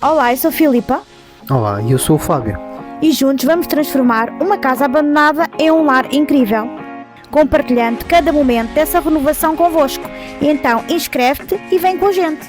Olá, eu sou a Filipa Olá, eu sou o Fábio. e juntos vamos transformar uma casa abandonada em um lar incrível, compartilhando cada momento dessa renovação convosco. Então inscreve-te e vem com a gente.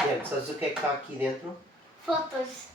Diana, sabes o que é que está aqui dentro? Fotos.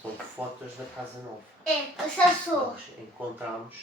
São fotos da Casa Nova. É, eu já sou. Nós encontramos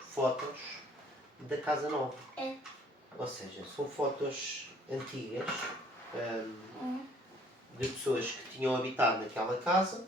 fotos da Casa Nova. É. Ou seja, são fotos antigas de pessoas que tinham habitado naquela casa.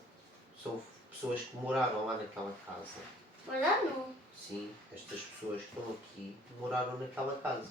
São pessoas que moraram lá naquela casa. Olha, não. Sim, estas pessoas que estão aqui moraram naquela casa.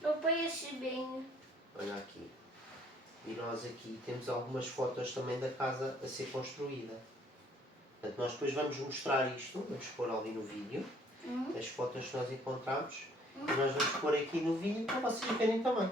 Não conheço bem. Olha aqui. E nós aqui temos algumas fotos também da casa a ser construída. Portanto, nós depois vamos mostrar isto, vamos pôr ali no vídeo, as fotos que nós encontramos, e nós vamos pôr aqui no vídeo para vocês verem também.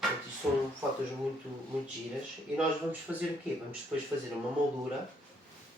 Portanto, isto são fotos muito giras, e nós vamos fazer o quê? Vamos depois fazer uma moldura,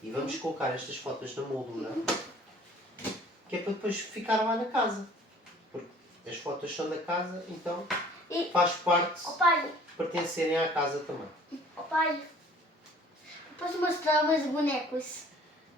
e vamos colocar estas fotos na moldura, que é para depois ficar lá na casa. Porque as fotos são da casa, então E, faz parte ó pai, de pertencerem à casa também. ó pai, posso mostrar meus bonecos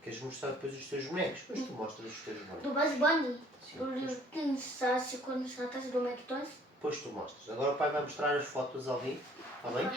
Queres mostrar depois os teus bonecos? Depois tu mostras os teus bonecos. do Bugs Bunny? Sim, Do depois, Kansas, quando está do McDonald's? depois tu mostras. Agora o pai vai mostrar as fotos ali, está bem?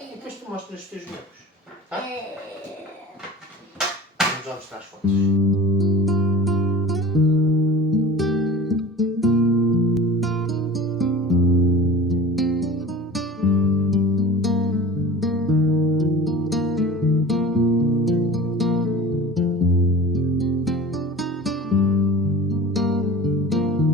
E depois tu mostras os teus bonecos. Tá? Vamos já mostrar as fotos.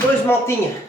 Pois, maltinha,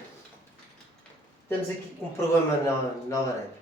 estamos aqui com um problema na lareira.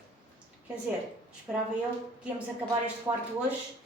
Quer dizer, esperava eu que íamos acabar este quarto hoje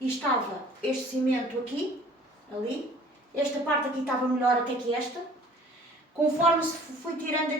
e estava este cimento aqui, ali, esta parte aqui estava melhor até que esta. Conforme se foi tirando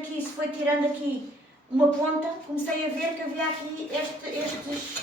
aqui uma ponta, comecei a ver que havia aqui estes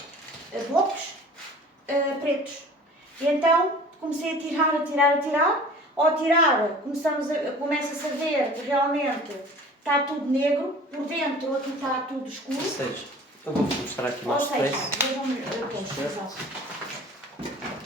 blocos pretos. E então comecei a tirar. Ao tirar, começa-se a ver que realmente está tudo negro, por dentro aqui está tudo escuro. Ou seja, eu vou-vos mostrar aqui mais Ou seja, depressa. exato.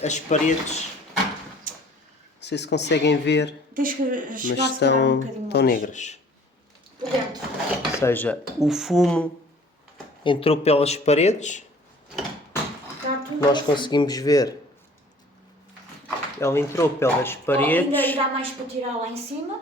As paredes, não sei se conseguem ver, Tens que mas chegar a separar um bocadinho estão mais. negras. Por dentro. Ou seja, o fumo entrou pelas paredes, Está tudo nós assim. conseguimos ver. Ela entrou pelas Ainda paredes irá mais para tirar lá em cima.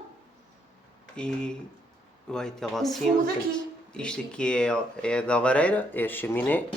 e vai até lá O acima. fumo daqui. Portanto, isto aqui é da lareira, é a chaminé.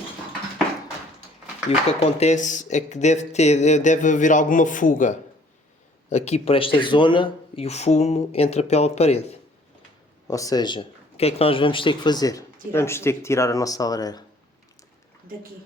E o que acontece é que deve haver alguma fuga aqui por esta zona e o fumo entra pela parede. Ou seja, o que é que nós vamos ter que fazer? Vamos ter que tirar a nossa lareira. Daqui.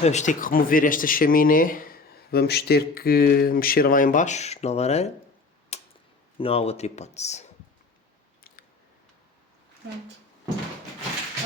Vamos ter que remover esta chaminé. Vamos ter que mexer lá em baixo, na lareira. Não há outra hipótese. Pronto.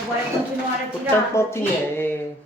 Agora é continuar a tirar. Portanto, maltinha,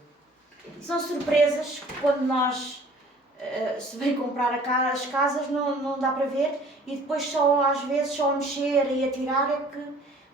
São surpresas que quando nós se vem comprar as casas não dá para ver e depois só às vezes só a mexer e a tirar é que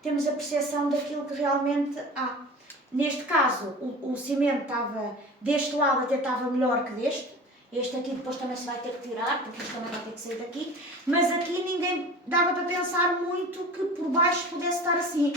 temos a percepção daquilo que realmente há. Neste caso o cimento estava deste lado, até estava melhor que deste. Este aqui depois também se vai ter que tirar, porque isto também vai ter que sair daqui. Mas aqui ninguém dava para pensar muito que por baixo pudesse estar assim.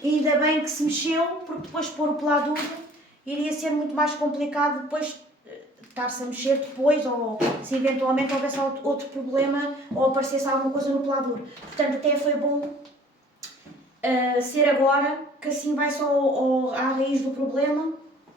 E ainda bem que se mexeu, porque depois pôr o peladuro iria ser muito mais complicado depois estar-se a mexer depois, ou se eventualmente houvesse outro problema, ou aparecesse alguma coisa no peladuro. Portanto, até foi bom ser agora, que assim vai só à raiz do problema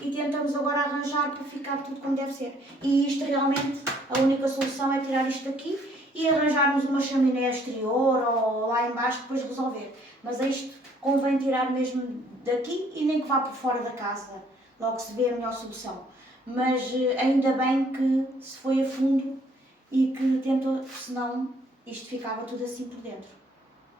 e tentamos agora arranjar para ficar tudo como deve ser. E isto realmente, a única solução é tirar isto daqui e arranjarmos uma chaminé exterior ou lá em baixo depois resolver. Mas isto convém tirar mesmo daqui e nem que vá por fora da casa. Logo se vê a melhor solução. Mas ainda bem que se foi a fundo e que tentou, senão isto ficava tudo assim por dentro.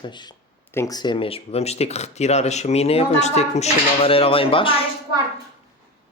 Pois, Tem que ser mesmo. Vamos ter que retirar a chaminé, Não vamos dá ter para- que mexer na lareira lá em baixo. acabar este quarto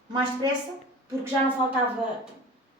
mais depressa, porque já não faltava,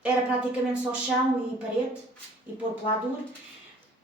era praticamente só chão e parede e pôr peladura.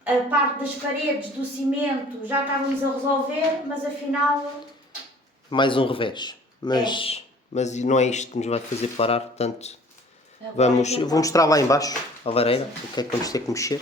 A parte das paredes, do cimento, já estávamos a resolver, mas afinal Mais um revés. Mas não é isto que nos vai fazer parar, portanto, eu vou mostrar lá em baixo a lareira, o que é que vamos ter que mexer.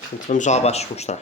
Portanto, vamos lá abaixo mostrar.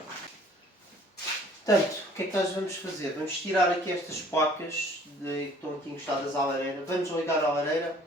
Portanto, o que é que nós vamos fazer? Vamos tirar aqui estas placas que estão aqui encostadas à lareira. Vamos ligar a lareira.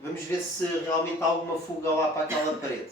Vamos ver se realmente há alguma fuga lá para aquela parede.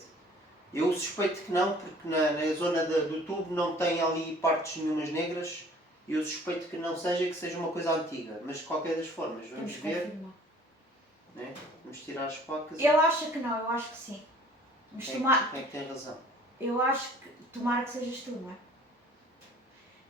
Eu suspeito que não, porque na zona do tubo não tem ali partes nenhumas negras. Eu suspeito que não seja, que seja uma coisa antiga. Mas de qualquer das formas, vamos ver. Né? Vamos tirar as placas. Eu acho que não, eu acho que sim. Vamos tomar. Quem é que tem razão? Eu acho que. Tomara que sejas tu, não é?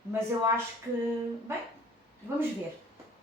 Mas eu acho que. Bem, vamos ver.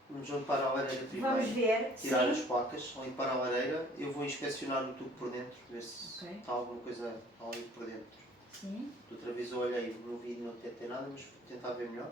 Vamos limpar a lareira primeiro. Vamos ver. Tirar sim. as placas, limpar a lareira. Eu vou inspecionar o tubo por dentro, ver se Ok. está alguma coisa ali por dentro. Sim. Outra vez eu olhei no vídeo, não tentei nada, mas vou tentar ver melhor.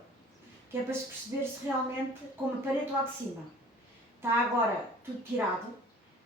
Que é para se perceber se realmente, como a parede lá de cima está agora tudo tirado,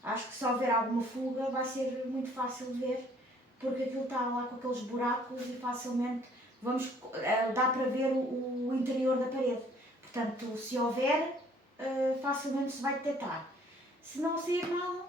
acho que se houver alguma fuga vai ser muito fácil de ver, porque aquilo está lá com aqueles buracos e facilmente dá para ver o interior da parede. Portanto, se houver, facilmente se vai detectar. Se não sair nada,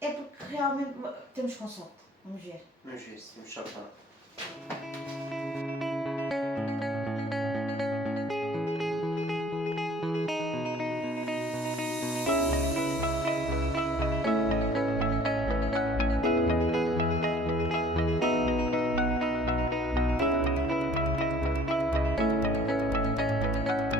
é porque realmente temos com sorte. Vamos ver. Vamos ver se temos sorte ou não.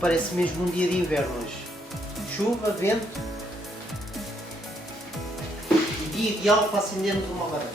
Parece mesmo um dia de inverno hoje. Chuva, vento. E dia ideal para acendermos uma lareira.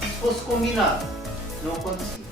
Se fosse combinado, não acontecia.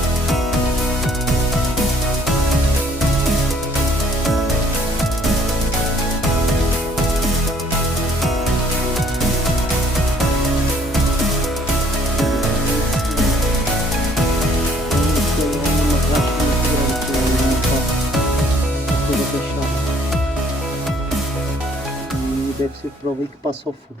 E deve ser por ali que passa o fogo.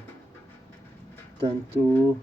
Portanto,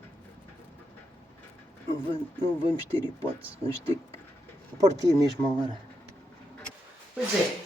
não vamos ter hipótese, vamos ter que partir mesmo agora. Pois é,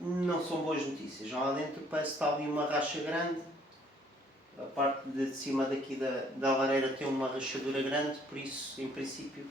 não são boas notícias. Lá dentro parece que está ali uma racha grande. A parte de cima daqui da lareira tem uma rachadura grande, por isso, em princípio,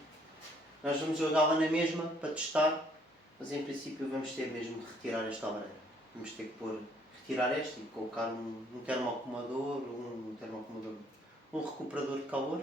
nós vamos jogá-la na mesma para testar, mas em princípio vamos ter mesmo de retirar esta lareira. Vamos ter que retirar esta e colocar um termoacumulador, um recuperador de calor,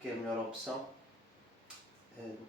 que é a melhor opção.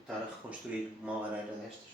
Estar a reconstruir uma lareira destas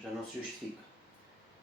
já não se justifica.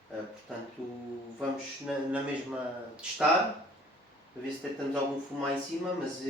Portanto, vamos na mesma testar, a ver se tentamos algum fumo lá em cima, mas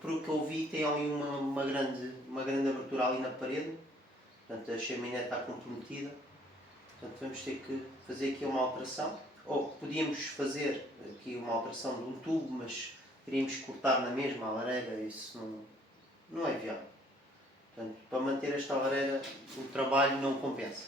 por o que eu vi tem ali uma grande abertura ali na parede, portanto a chaminé está comprometida, portanto vamos ter que fazer aqui uma alteração, ou podíamos fazer aqui uma alteração de um tubo, mas iríamos cortar na mesma a lareira, isso não é viável. Portanto, para manter esta lareira o trabalho não compensa.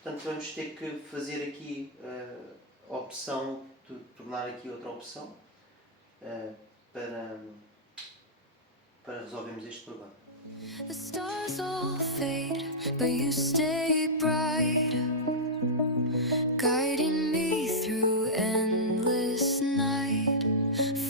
Portanto, vamos ter que fazer aqui a opção, de tornar aqui outra opção para resolvermos este problema. The stars all fade, but you stay bright, guiding me through endless night.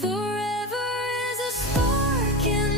Forever is a spark in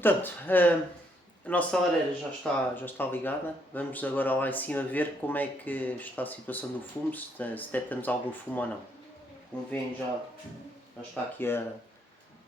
Portanto, a nossa lareira já está ligada. Vamos agora lá em cima ver como é que está a situação do fumo, se detectamos algum fumo ou não. Como veem, já está aqui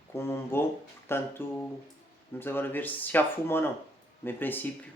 com um bom, portanto, vamos agora ver se há fumo ou não. Em princípio,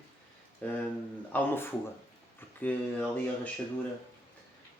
há uma fuga, porque ali a rachadura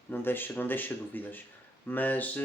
não deixa dúvidas. Mas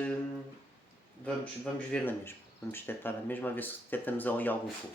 vamos ver na mesma. Vamos detectar na mesma, a ver se detectamos ali algum fogo.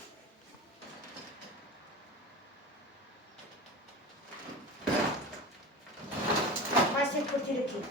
Vai ser partir aqui.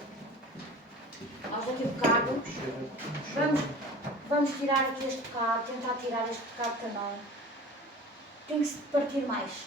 Nós daqui a bocado vamos tirar aqui este bocado, tentar tirar este bocado também. Tem que se partir mais.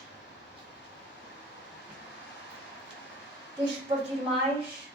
Tens que partir mais.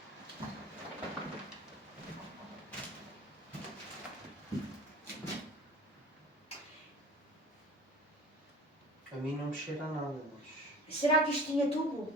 A mim não me cheira a nada, mas... Será que isto tinha tubo?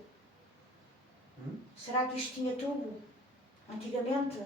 Será que isto tinha tubo? Antigamente?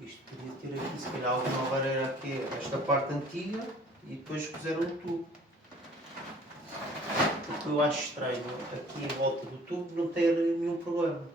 Isto podia ter aqui, se calhar, alguma lareira aqui, esta parte antiga, e depois puseram o tubo. O que eu acho estranho, aqui em volta do tubo, não ter nenhum problema.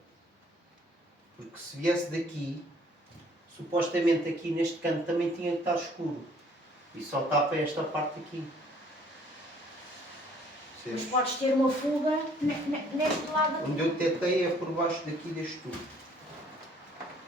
Porque se viesse daqui, supostamente aqui neste canto também tinha que estar escuro. E só tapa esta parte aqui. Mas podes ter uma fuga neste lado aqui. Onde eu detectei é por baixo daqui deste tubo.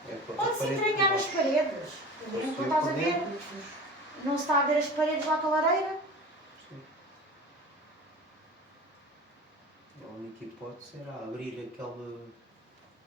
É Pode-se entranhar as paredes. Não estás a ver? Não se está a ver as paredes lá com a lareira? Sim. A única hipótese era abrir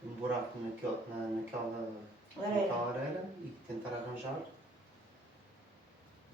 um buraco naquela lareira e tentar arranjar.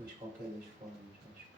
Mas qualquer das formas, acho.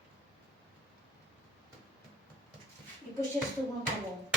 E depois se esse tubo não está bom.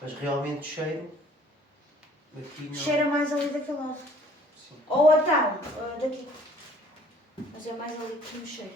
Mas realmente cheiro aqui não. Cheira mais ali daquele lado. Sim. Ou então, daqui. Mas é mais ali que me cheira.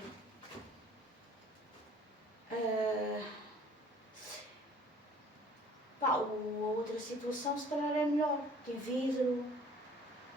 A outra situação se calhar é melhor. Tem vidro,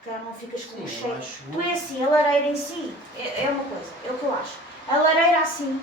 que não ficas com o cheiro. Tu é assim, a lareira em si é uma coisa, é o que eu acho. A lareira assim,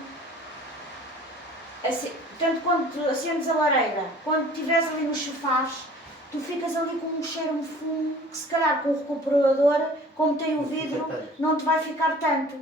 tanto quando tu acendes a lareira, quando estiveres ali nos sofás, tu ficas ali com um cheiro de fumo que se calhar com o recuperador, como tem o vidro, não te vai ficar tanto.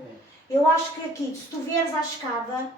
Eu acho que aqui, se tu vieres à escada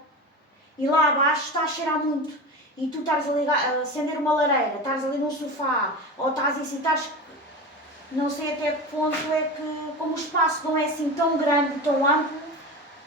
e lá abaixo está a cheirar muito e tu estás a acender uma lareira, estás ali num sofá ou estás assim, não sei até que ponto é que, como o espaço não é assim tão grande, tão amplo,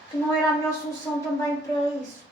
que não era a melhor solução também para isso.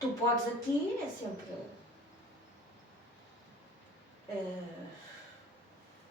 Tu podes aqui, é sempre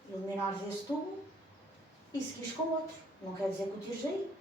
eliminar esse tubo e seguires com outro. Não quer dizer que o tires aí.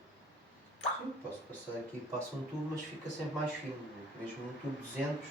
Sim, posso passar aqui, passo um tubo, mas fica sempre mais fino. Mesmo um tubo 200,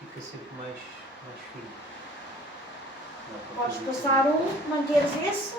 fica sempre mais fino. Podes passar manteres esse.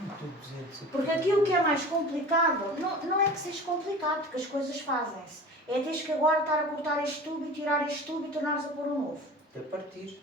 Um tubo 200 aqui. Porque aqui o que é mais complicado, não é que seja complicado, porque as coisas fazem-se. É teres que agora estar a cortar este tubo e tirar este tubo e tornares a pôr um novo. Até partir.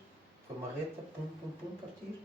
Com a marreta, pum, pum, pum, partir.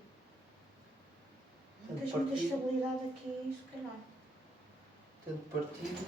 Não tens muita estabilidade aqui, se calhar. Tanto partido.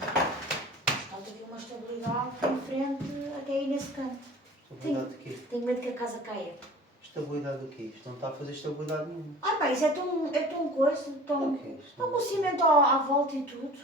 Falta aqui uma estabilidade em frente, até aí nesse canto. Estabilidade de quê? Tenho medo que a casa caia. Estabilidade do quê? Isto não está a fazer estabilidade nenhuma. Ah pá, isso é tão coisa, tão... Okay, Estão com o cimento à volta e tudo.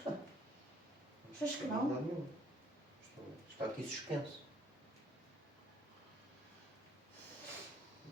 Achas que não? Nenhuma. Está aqui suspenso.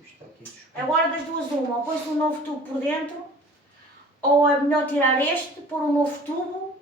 Isto está aqui suspenso. Agora das duas uma, ou põe-se um novo tubo por dentro, ou é melhor tirar este, pôr um novo tubo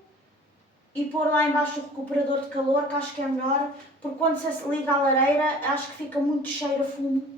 e pôr lá embaixo o recuperador de calor, que acho que é melhor, porque quando se liga à lareira, acho que fica muito cheiro a fumo.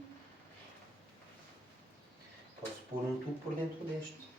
Posso pôr um tubo por dentro deste.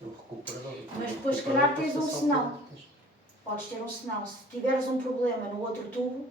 O recuperador. Mas depois, se calhar, tens um senão. Podes ter um senão. Se tiveres um problema no outro tubo,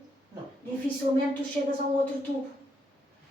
dificilmente tu chegas ao outro tubo.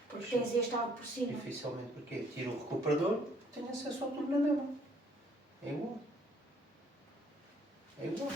Porque tens este algo por cima. Dificilmente, porque tiro o recuperador, tenho acesso ao tubo na mesma. É igual. É igual.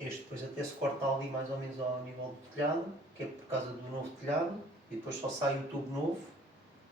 Este depois até se corta ali mais ou menos ao nível do telhado, que é por causa do novo telhado, e depois só sai o tubo novo.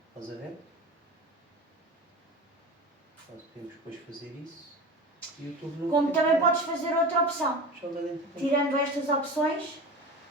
Estás a ver? Nós podemos depois fazer isso. E o tubo não Como fica- também podes fazer outra opção. Joga dentro do Tirando estas opções,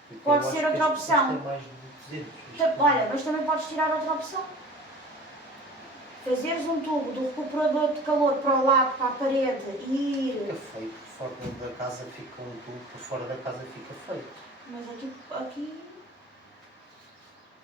Porque pode eu acho ser que outra este opção. custa mais de 200. olha, mas também podes tirar outra opção. Fazeres um tubo do recuperador de calor para o lado, para a parede e Fica ir. feio, por fora da casa fica um tubo, por fora da casa fica feio. Mas aqui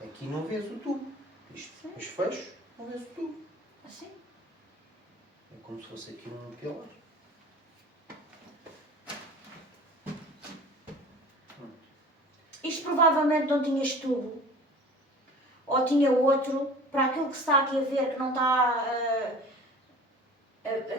Aqui não vês o tubo. Isto, Sim. os fechos, não vês o tubo. assim. É como se fosse aqui um pilar. Isto provavelmente não tinha este tubo. Ou tinha outro. Para aquilo que se está aqui a ver, que não está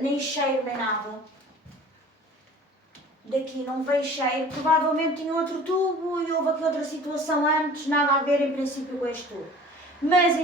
nem cheiro nem nada. Daqui não veio cheiro. Provavelmente tinha outro tubo e houve aqui outra situação antes, nada a ver em princípio com este tubo. Mas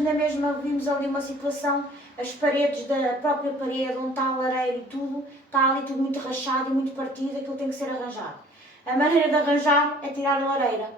na mesma vimos ali uma situação, as paredes da própria parede, onde está a lareira e tudo, está ali tudo muito rachado e muito partido, aquilo tem que ser arranjado. A maneira de arranjar é tirar a lareira.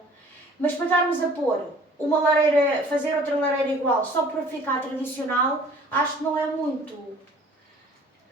Mas para estarmos a pôr uma lareira, fazer outra lareira igual, só para ficar tradicional, acho que não é muito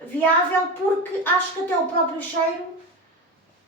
viável, porque acho que até o próprio cheiro,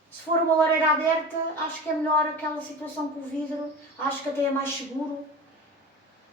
se for uma lareira aberta, acho que é melhor aquela situação com o vidro, acho que até é mais seguro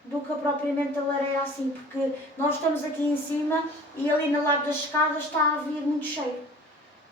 do que propriamente a lareira assim, porque nós estamos aqui em cima e ali no lado das escadas está a vir muito cheiro.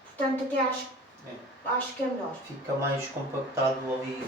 Portanto, até acho que é melhor. Fica mais compactado ali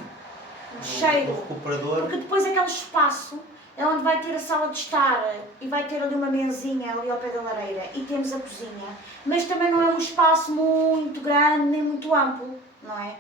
no Cheiro. recuperador. Porque depois aquele espaço é onde vai ter a sala de estar e vai ter ali uma mesinha ali ao pé da lareira e temos a cozinha. Mas também não é um espaço muito grande nem muito amplo, não é?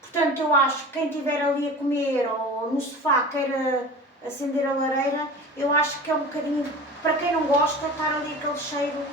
Portanto, eu acho que quem estiver ali a comer ou no sofá queira acender a lareira, eu acho que é um bocadinho, para quem não gosta, estar ali aquele cheiro,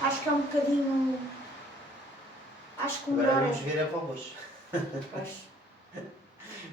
acho que é um bocadinho, acho que o Agora melhor vamos é. ver a valores. Pois.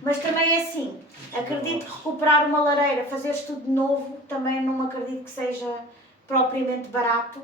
Mas também é assim, acredito que recuperar uma lareira, fazeres tudo de novo, também não acredito que seja propriamente barato.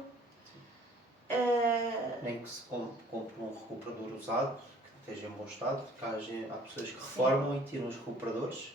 Nem que se compre um recuperador usado, que esteja em bom estado, porque há pessoas que reformam e tiram os recuperadores.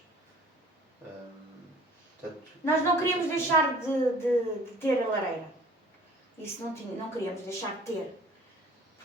Portanto, Nós não queríamos deixar de ter a lareira. Isso não queríamos deixar de ter.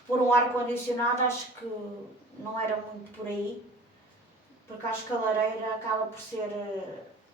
Pôr um ar-condicionado acho que não era muito por aí, porque acho que a lareira acaba por ser...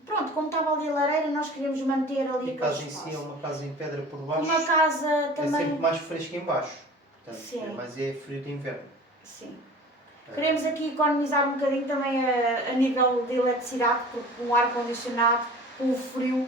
Pronto, como estava ali a lareira, nós queríamos manter ali e a aquele casa em espaço. si é uma casa em pedra por baixo, Uma casa é também... sempre mais fresca em baixo. Portanto, Sim. mas é frio de inverno. Sim. Queremos aqui economizar um bocadinho também a nível de eletricidade, porque com o ar-condicionado, com o frio,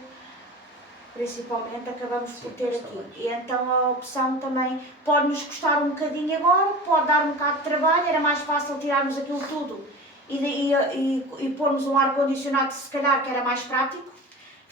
principalmente, acabamos por ter custa aqui. mais. E então a opção também pode nos custar um bocadinho agora, pode dar um bocado de trabalho, era mais fácil tirarmos aquilo tudo e pormos um ar-condicionado, se calhar que era mais prático.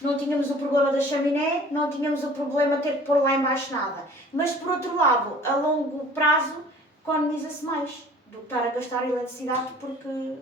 Não tínhamos o problema da chaminé, não tínhamos o problema de ter que pôr lá embaixo nada. Mas por outro lado, a longo prazo, economiza-se mais do que estar a gastar eletricidade, porque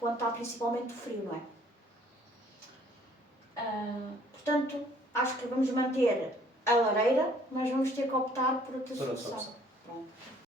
quando está principalmente frio, não é? Portanto, acho que vamos manter a lareira, mas vamos ter que optar por outra Por outra solução. opção. Pronto.